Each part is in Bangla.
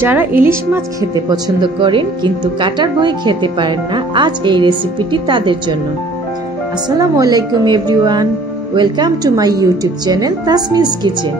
যারা ইলিশ মাছ খেতে পছন্দ করেন কিন্তু কাটার ভয়ে খেতে পারেন না, আজ এই রেসিপিটি তাদের জন্য। আসসালামু আলাইকুম everyone, welcome to my YouTube channel Tasmi's kitchen.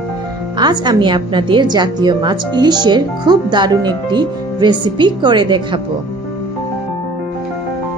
আজ আমি আপনাদের জাতীয় মাছ ইলিশের খুব দারুণ একটি রেসিপি করে দেখাবো।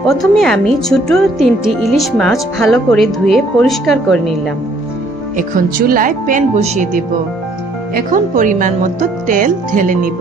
প্রথমে আমি ছোট 3টি ইলিশ মাছ ভালো করে ধুয়ে পরিষ্কার করে নিলাম। এখন চুলায় প্যান বসিয়ে দেব। এখন পরিমাণ মতো তেল ঢেলে নিব।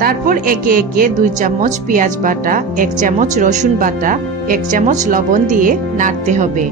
তারপর একে একে 2 চামচ পেঁয়াজ বাটা, 1 চামচ রসুন বাটা, 1 চামচ লবণ দিয়ে নাড়তে হবে।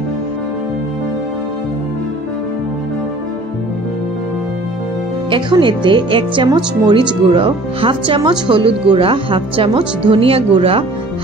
এখন এতে 1 চামচ মরিচ গুঁড়ো, 1/2 চামচ হলুদ গুঁড়া, 1/2 চামচ ধনিয়া গুঁড়া,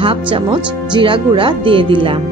1/2 চামচ জিরা গুঁড়া দিয়ে দিলাম।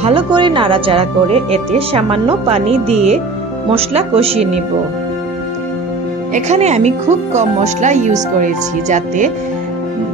ভালো করে নাড়াচাড়া করে এতে সামান্য পানি দিয়ে মশলা কষিয়ে নেব। এখানে আমি খুব কম মশলা ইউজ করেছি যাতে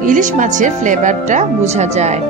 ইলিশ মাছের ফ্লেভারটা বোঝা যায়।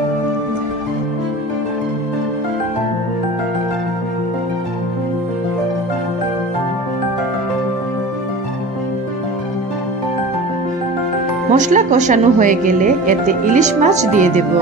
মশলা কষানো হয়ে গেলে এতে ইলিশ মাছ দিয়ে দেব।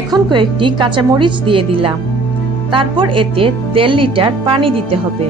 এখন কয়েকটি কাঁচামরিচ দিয়ে দিলাম। তারপর এতে 1.5 লিটার পানি দিতে হবে।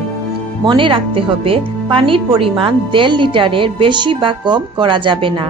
মনে রাখতে হবে পানির পরিমাণ 1.5 লিটারের বেশি বা কম করা যাবে না।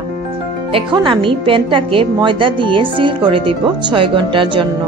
এখন আমি প্যানটাকে ময়দা দিয়ে সিল করে দেব 6 ঘন্টার জন্য।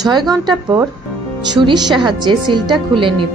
ছয় ঘন্টা পর ছুরির সাহায্যে সিলটা খুলে নিব।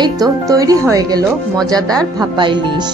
এই তো তৈরি হয়ে গেল মজাদার ভাপা ইলিশ।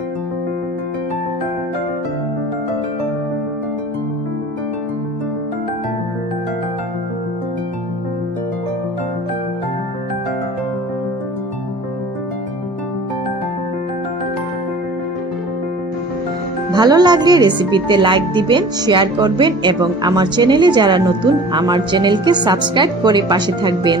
ভালো লাগলে রেসিপিতে লাইক দিবেন, শেয়ার করবেন এবং আমার চ্যানেলে যারা নতুন আমার চ্যানেলকে সাবস্ক্রাইব করে পাশে থাকবেন।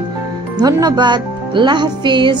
ধন্যবাদ। আল্লাহ হাফেজ।